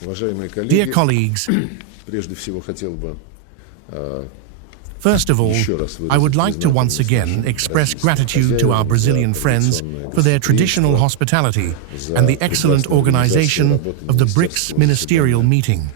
Dear colleagues, first of all, I would like to once again express gratitude to our Brazilian friends for their traditional hospitality and the excellent organization of the BRICS ministerial meeting,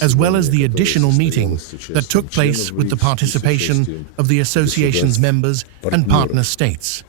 as well as the additional meeting that took place with the participation of the association's members and partner states.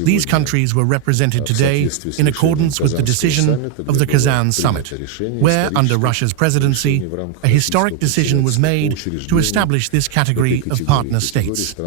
These countries were represented today in accordance with the decision of the Kazan summit, where, under Russia's presidency, a historic decision was made to establish this category of partner states. These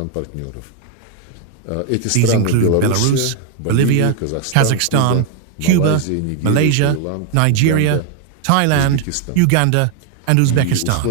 include Belarus, Bolivia, Kazakhstan, Cuba, Malaysia, Nigeria, Thailand, Uganda, and Uzbekistan.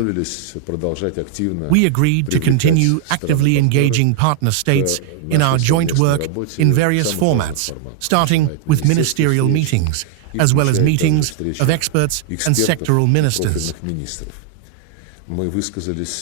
We agreed to continue actively engaging partner states in our joint work in various formats, starting with ministerial meetings, as well as meetings of experts and sectoral ministers.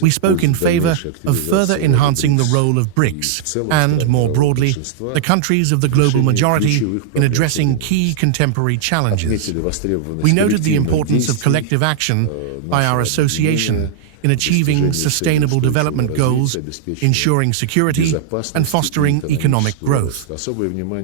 We spoke in favor of further enhancing the role of BRICS and, more broadly, the countries of the global majority in addressing key contemporary challenges. We noted the importance of collective action by our association in achieving sustainable development goals, ensuring security, and fostering economic growth.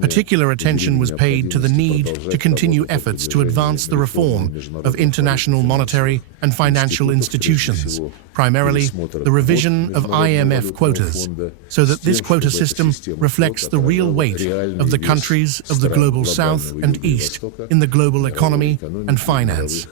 Particular attention was paid to the need to continue efforts to advance the reform of international monetary and financial institutions, primarily the revision of IMF quotas, so that this quota system reflects the real weight of the countries of the global South and East in the global economy and finance.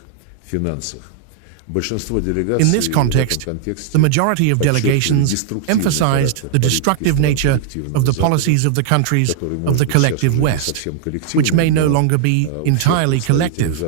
In this context, the majority of delegations emphasized the destructive nature of the policies of the countries of the collective West, which may no longer be entirely collective,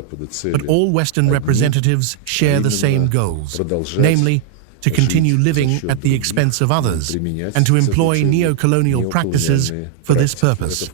but all Western representatives share the same goals, namely, to continue living at the expense of others and to employ neocolonial practices for this purpose.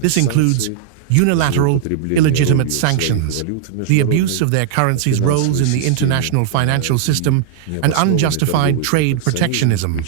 This includes unilateral, illegitimate sanctions, the abuse of their currency's roles in the international financial system, and unjustified trade protectionism,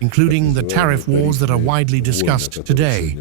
including the tariff wars that are widely discussed today.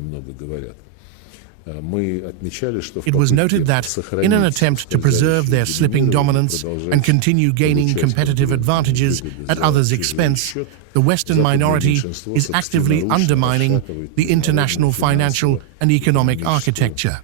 It was noted that, in an attempt to preserve their slipping dominance and continue gaining competitive advantages at others' expense, the Western minority is actively undermining the international financial and economic architecture.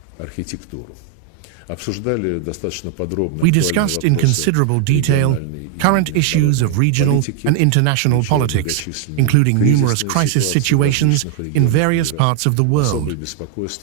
We discussed in considerable detail current issues of regional and international politics, including numerous crisis situations in various parts of the world.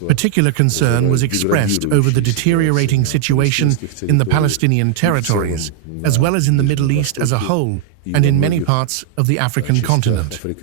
Particular concern was expressed over the deteriorating situation in the Palestinian territories, as well as in the Middle East as a whole, and in many parts of the African continent. For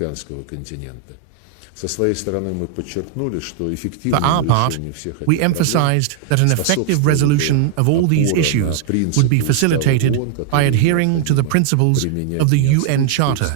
our part, we emphasized that an effective resolution of all these issues would be facilitated by adhering to the principles of the UN Charter,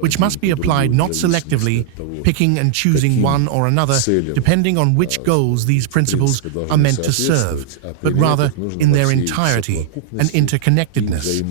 which must be applied not selectively, picking and choosing one or another, depending on which goals these principles are meant to serve, but rather in their entirety and interconnectedness.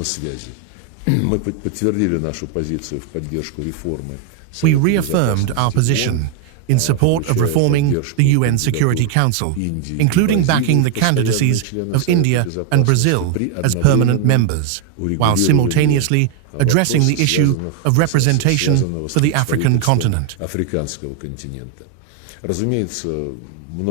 We reaffirmed our position in support of reforming the UN Security Council, including backing the candidacies of India and Brazil as permanent members, while simultaneously addressing the issue of representation for the African continent.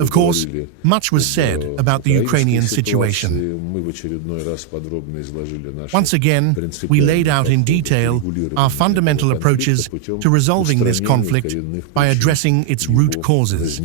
Of course, much was said about the Ukrainian situation. Once again, we laid out in detail our fundamental approaches to resolving this conflict by addressing its root causes.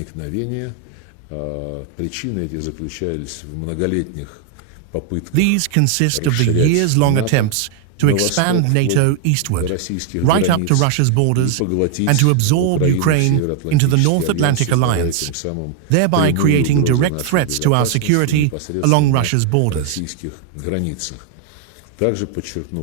These consist of the years-long attempts to expand NATO eastward, right up to Russia's borders, and to absorb Ukraine into the North Atlantic Alliance, thereby creating direct threats to our security along Russia's borders.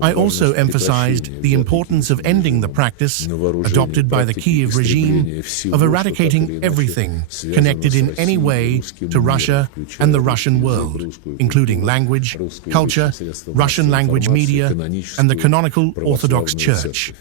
I also emphasized the importance of ending the practice, adopted by the Kyiv regime, of eradicating everything connected in any way to Russia and the Russian world, including language, culture, Russian language media, and the canonical Orthodox Church.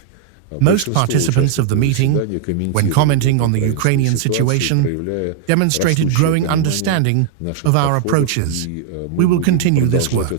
Most participants of the meeting, when commenting on the Ukrainian situation, demonstrated growing understanding of our approaches. We will continue this work.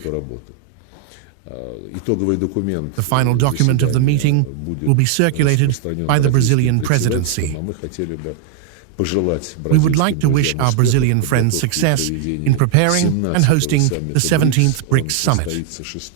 The final document of the meeting will be circulated by the Brazilian presidency. We would like to wish our Brazilian friends success in preparing and hosting the 17th BRICS Summit.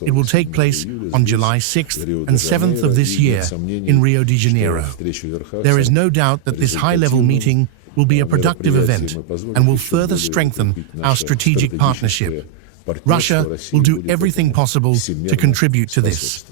It will take place on July 6th and 7th of this year in Rio de Janeiro. There is no doubt that this high-level meeting will be a productive event and will further strengthen our strategic partnership. Russia will do everything possible to contribute to this.